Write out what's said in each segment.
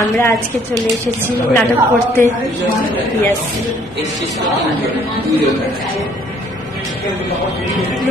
আমরা আজকে চলে এসেছি নাটক করতে।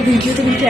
ভিডিওতে কিন্তু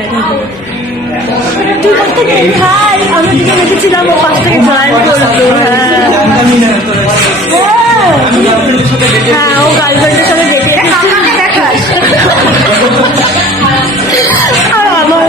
আমরা দিকে দেখেছিলাম ও পাশ থেকে জয়েন করতো। হ্যাঁ ও গার্লফ্রেন্ডের সাথে দেখে আর আমার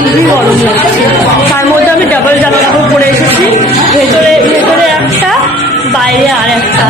খুবই গরম লাগছে। তার মধ্যে আমি ডাবল জামা কাপড় পরে এসেছি, ভেতরে একটা বাইরে আর একটা।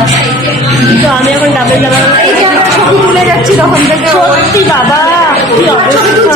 তো আমি এখন ডাবল জামা কাপড় তুলে যাচ্ছি তখন থেকে। সত্যি বাবা কি অবস্থা।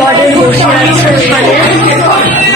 মডেল বসে আছে ওখানে,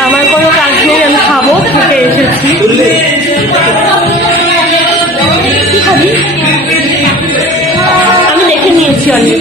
আমার কোনো কাজ নেই, আমি খাবো খেতে এসেছি। কি খাবি? আমি দেখে নিয়েছি অনেক।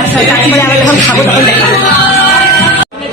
আচ্ছা তারপরে আমি যখন খাবো তখন দেখাবো।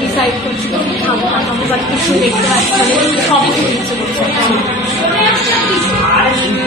ডিসাইড করছি খাবো না খাবো, বাট কিছু দেখতে পাচ্ছি সব কিছু করছে।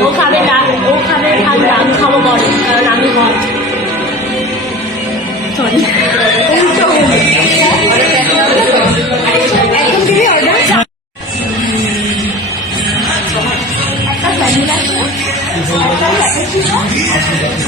ও খাবে ঠান্ডা, আমি খাবো গরম, কারণ আমি গরম। সরি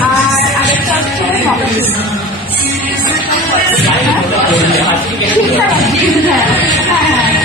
আর আরেকটা হচ্ছে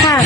হ্যাঁ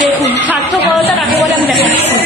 দেখুন স্বার্থপরতা কাকে বলে আমি দেখাচ্ছি।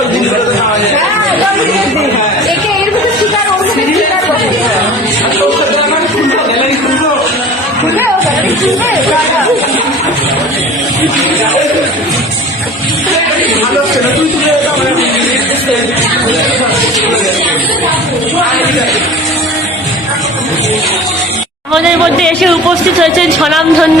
আমাদের মধ্যে এসে উপস্থিত হয়েছেন স্বনামধন্য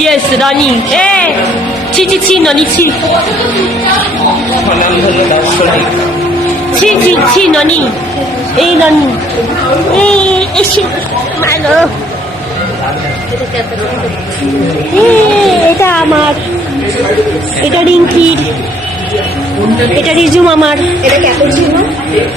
ইয়েস রনি। ছি ছি ছি ননি ছি ছি ছি ছি ননি। এই ননি এটা আমার, এটা রিঙ্কির, এটা রিজুম আমার। এটা ক্যাপুচিনো,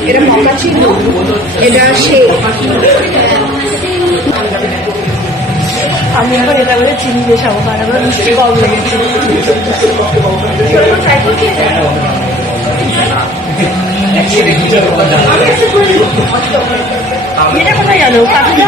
এটা মকাচিনো, এটা শেক। আমি এখন এটা বলে চিনি দিয়ে খাবো, কারণ আমার মিষ্টি কম লেগেছে। এটা কোথায় গেল কাকুটা?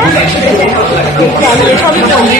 আমি সবই বলছি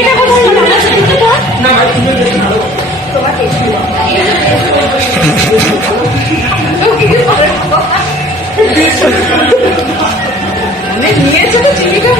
এটা কোথায় গেল নিয়েছে তো চিনিটা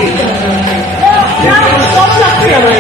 কম লাগছে আমার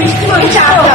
মিষ্টি করে চাপটা।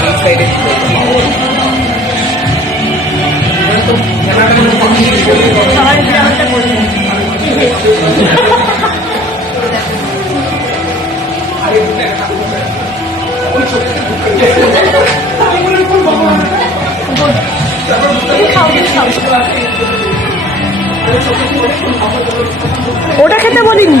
ওটা খেতে বলিনি,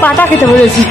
পাটা খেতে বলেছি।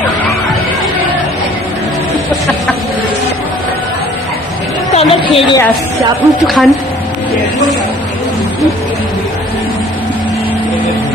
আমরা খেয়ে নিয়ে আসছি, আপনি একটু খান।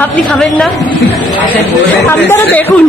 আপনি খাবেন না? আপনারা দেখুন।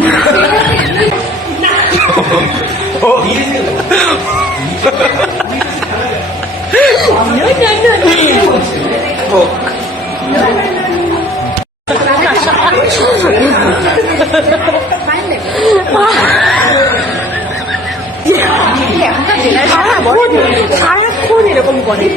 সারাক্ষণ এরকম করে।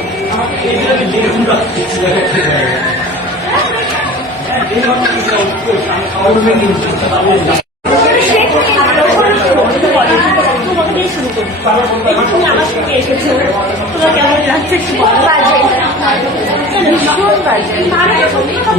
কেমন লাগছে?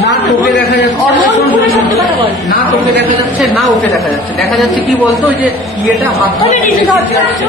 না তোকে দেখা যাচ্ছে না, তোকে দেখা যাচ্ছে না, ওকে দেখা যাচ্ছে। দেখা যাচ্ছে কি বলতো, ওই যে ইয়েটা হাত যাচ্ছে।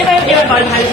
এবার বল ভালো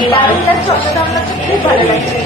খুব ভালো লাগছে।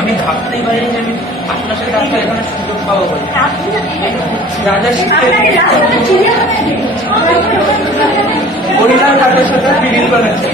আমি ভাবতেই পারিনি যে আমি আশপাশের রাস্তায় এখানে সুযোগ পাবো বলে। হরিলাল কাকার সাথে ভিডিও বানাচ্ছে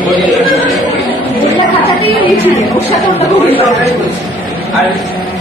আর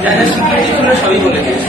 যারা শিখিয়েছি তোমরা সবই বলে দিয়েছি।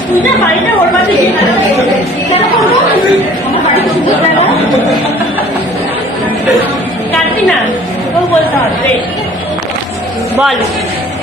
বল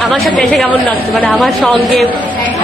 আমার সাথে এসে কেমন লাগছে, মানে আমার সঙ্গে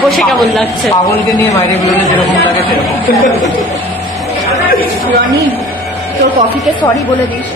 বসে কেমন লাগছে? পাগলকে নিয়ে বাইরে বেরোলে যেরকম লাগে সেরকম। রনি, তোর কফিকে সরি বলে দিস।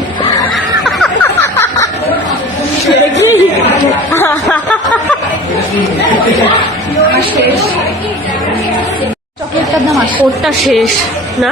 চকলেটটার দাম আসে, ওরটা শেষ না,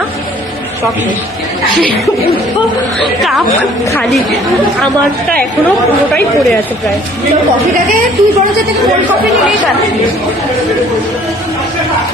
কাপ খালি, আমারটা এখনো পুরোটাই পড়ে আছে প্রায়। তোর কফিটাকে তুই বড় যাতে কোল্ড কফি নিলেই পারবি।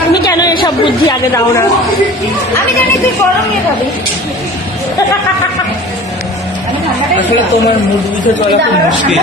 তুমি কেন এসব বুদ্ধি আগে দাও না? আমি জানি তুই গরম নিয়ে খাবি। আসলে তোমার মুড বুঝে চলা খুব মুশকিল।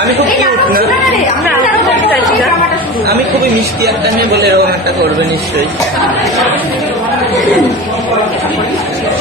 আমি খুব আমি খুবই মিষ্টি একটা মেয়ে বলে এরকম একটা করবে নিশ্চয়ই।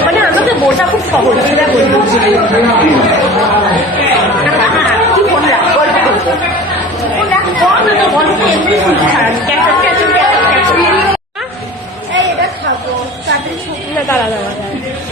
মানে আমাকে বোঝা খুব সহজ, সেটা বলবো।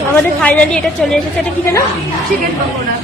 আমাদের ফাইনালি এটা চলে এসেছে। এটা কি জানো? চিকেন পকোড়া,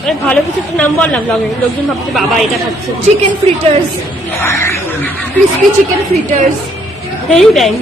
মানে ভালো কিছু একটা নাম বললাম, লোকজন ভাবছে বাবা এটা খাচ্ছে। Chicken fritters, crispy chicken fritters. এই ব্যাংক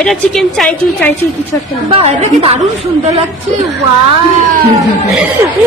এটা চিকেন চাইচুই কিছু একটা নাম। বা এটা কি দারুণ সুন্দর লাগছে।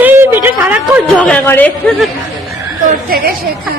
এই এটা সারাক্ষণ ঝগড়া করে, তোর থেকে শেখা।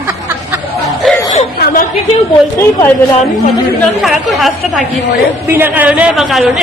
আমাকে কেউ বলতেই পারবে না আমি কত সুন্দর সারাক্ষণ হাসতে থাকি মনে, বিনা কারণে বা কারণে।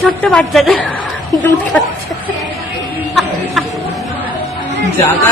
ছোট্ট বাচ্চাটা দুধ খাচ্ছে। জায়গা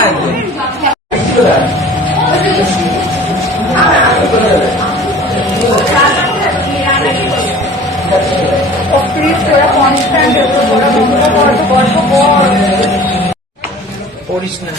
করিস না।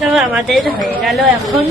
তো আমাদের হয়ে গেল এখন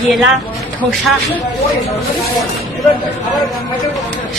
গেলা ধোসা।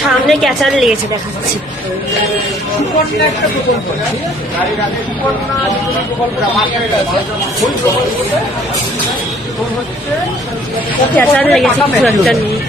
সামনে ক্যাচার লেগেছে দেখাচ্ছি। ক্যাচার লেগেছে কিছু একটা নিয়ে।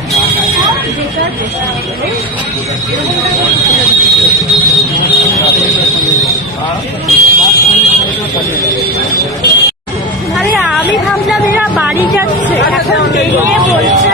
আরে আমি ভাবলাম এরা বাড়ি যাচ্ছে, এখন বেরিয়ে বলছে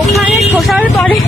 ওখানে খোসার পরে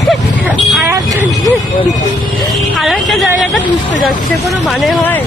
আর একটা জায়গাটা ঢুকতে যাচ্ছে। কোনো মানে হয়?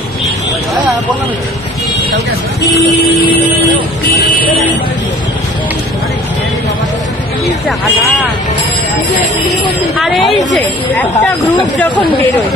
আর এই যে একটা গ্রুপ যখন বেরোয়,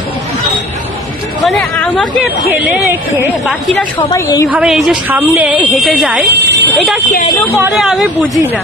মানে আমাকে ফেলে রেখে বাকিরা সবাই এইভাবে এই যে সামনে হেঁটে যায়, এটা কেন করে আমি বুঝি না।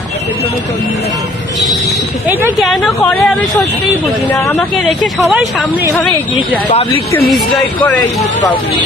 এটা কেন করে আমি সত্যিই বুঝি না। আমাকে রেখে সবাই সামনে এভাবে এগিয়ে যায়। পাবলিককে মিসগাইড করে এই পাবলিক।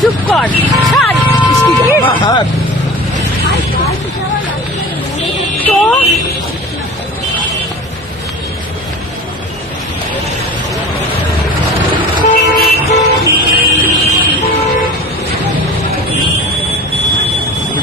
চুপ কর, ছাড়। তো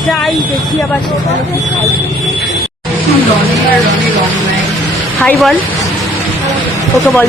যাই দেখি আবার। হাই বল, ওকে বল।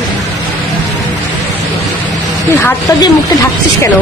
তুই হাতটা দিয়ে মুখটা ঢাকছিস কেন?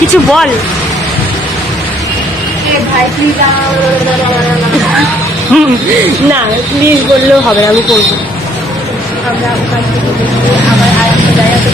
কিছু বল। না প্লিজ বললেও হবে, আমি করবো। আমরা ওখান থেকে আবার আর একটা জায়গাতে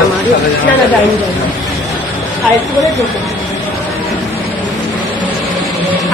আমার না না যাইনি আর একটু করে ঢোকে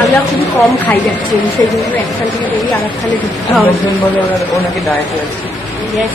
আমরা খুবই কম খাই যাচ্ছি সেই জন্য একখান থেকে বেরিয়ে আর একখানে ঢুকতে হবে একজন বলে ওনাকে ডায়েটে আছে Yes.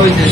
ওই যে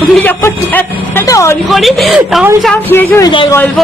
আমি যখন চ্যানেলটা অন করি তখন সব শেষ হয়ে যায় গল্প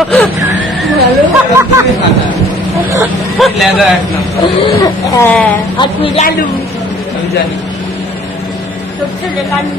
লেদা একদম হ্যাঁ আর তুই জানু আমি জানি তোর ছেলে কানু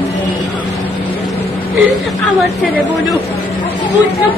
আমার ছেলে বলু বুঝলো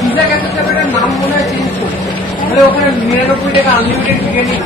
পিজা ক্যাফের ব্যাপারটার নাম মনে হয় চেঞ্জ করছে মানে ওখানে 99 টাকা আনলিমিটেড বিরিয়ানি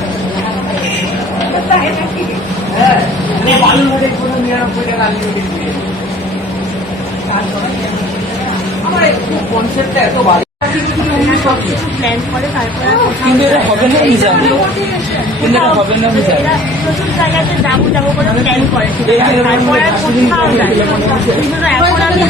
হ্যাঁ বালুঘাটে কোনো 99 টাকা আনলিমিটেড বিরিয়ানি আমার একটু কনসেপ্টটা এত ভালো প্ল্যান করে তারপরে কিন্তু এটা হবে না আমি জানি কিন্তু এটা হবে না আমি জানি প্রচুর জায়গাতে যাবো যাবো করে প্ল্যান করে তারপরে আর কোথাও যায় কিন্তু এখন আমি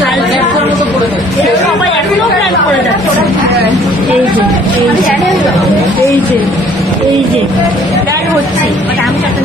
সবাই এখনো প্ল্যান করে যাচ্ছে এই যে এই যে প্ল্যান হচ্ছে মানে আমি যাতে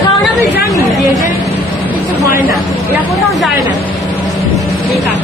কারণ আমি জানি যে এদের কিছু হয় না এরা কোথাও যায় না এই কাজ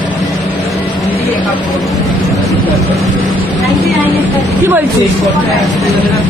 কি বলছিস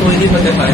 তৈরি হতে পারে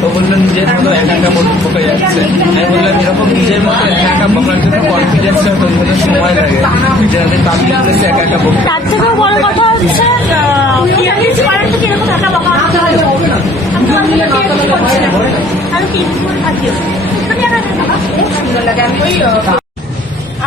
ও বললো নিজের মতো একা একা বকে যাচ্ছে আমি বললাম এরকম নিজের মতো একা একা বকার জন্য কনফিডেন্সটা তৈরি হতে সময় লাগে যাতে পাবলিক প্লেসে একা একা বকে তার থেকেও বড় কথা হচ্ছে কিরকম একা বকা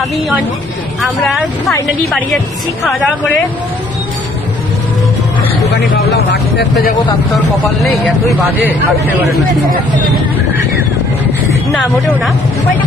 আমি আমরা ফাইনালি বাড়ি যাচ্ছি খাওয়া দাওয়া করে দোকানে ভাবলাম রাখতে রাখতে যাবো তার তো আর কপাল নেই এতই বাজে আসতে পারে না না মোটেও না এটা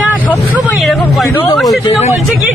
না সবসময় এরকম করে নববর্ষের দিনও বলছে কি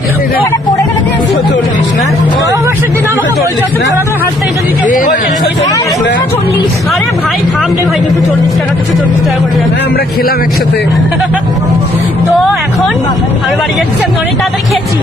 পড়ে গেলে 40 না নববর্ষের দিন আমাকে বলছে তোরা হাতটা এটা দিতে আরে ভাই থাম রে ভাই 240 টাকা 240 টাকা করে যাচ্ছে আমরা খেলাম একসাথে তো এখন আমি বাড়ি যাচ্ছি আমি অনেক তাড়াতাড়ি খেয়েছি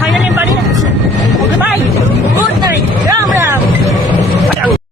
ফাইনালি বাড়ি যাচ্ছি okay bye good night Ram Ram